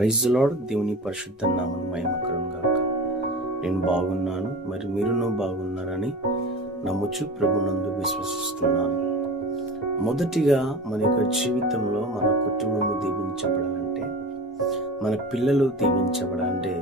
Praise the lord. దేవుని పరిశుద్ధ నామమున మహిమకరం గాక. నేను బాగున్నాను, మరి మీరును బాగున్నారని నమ్ముచు ప్రభునందు విశ్వసిస్తున్నాను. మొదటిగా మన యొక్క జీవితంలో మన కుటుంబము దీవించబడాలంటే, మన పిల్లలు దీవించబడాలంటే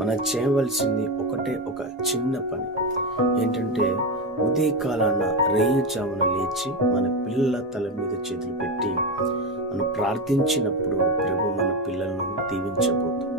మనం చేయవలసింది ఒక చిన్న పని ఏంటంటే, ఉదయకాలాన రేయుజామున లేచి మన పిల్లల తల మీద చేతులు పెట్టి మనం ప్రార్థించినప్పుడు ప్రభు మన పిల్లలను దీవించబోతుంది.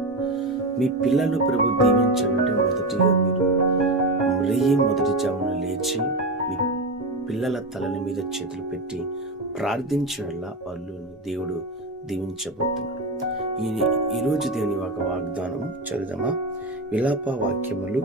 మీ పిల్లలు ప్రభు దీవించాలంటే మొదటిగా మీరు మొదటి జామున లేచి మీ పిల్లల తలల మీద చేతులు పెట్టి ప్రార్థించడంలా వాళ్ళు దేవుడు దీవించబోతున్నాడు. ఈరోజు దేవుని ఒక వాగ్దానం చదువుదామా? విలాప వాక్యములు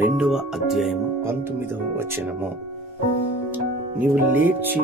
2వ అధ్యాయము 19వ వచనము. నీవు లేచి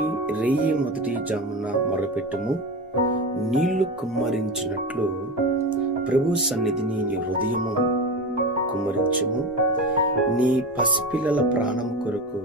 మొదటి జామున మొరపెట్టుము, నీళ్లు కుమ్మరించినట్లు ప్రభు సన్నిధిని నీ హృదయము కుమ్మరించుము. నీ పసిపిల్లల ప్రాణం కొరకు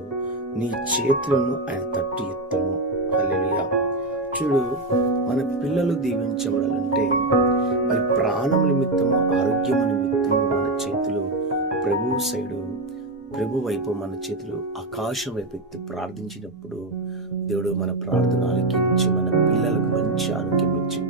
నీ చేతులను ఆయన తట్టు ఎత్తము. హల్లెలూయా. చూడు, మన పిల్లలు దీవించబడాలంటే మరి ప్రాణం నిమిత్తము, ఆరోగ్యము నిమిత్తము మన చేతులు ప్రభు వైపు మన చేతులు ఆకాశం వైపు ఎత్తి ప్రార్థించినప్పుడు దేవుడు మన ప్రార్థన ఆలకించి మన పిల్లలకు మంచి ఆరోగ్యం ఇచ్చి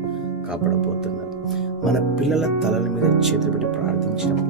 కాపాడబోతున్నాడు. మన పిల్లల తలల మీద చేతులు పెట్టి ప్రార్థించినప్పుడు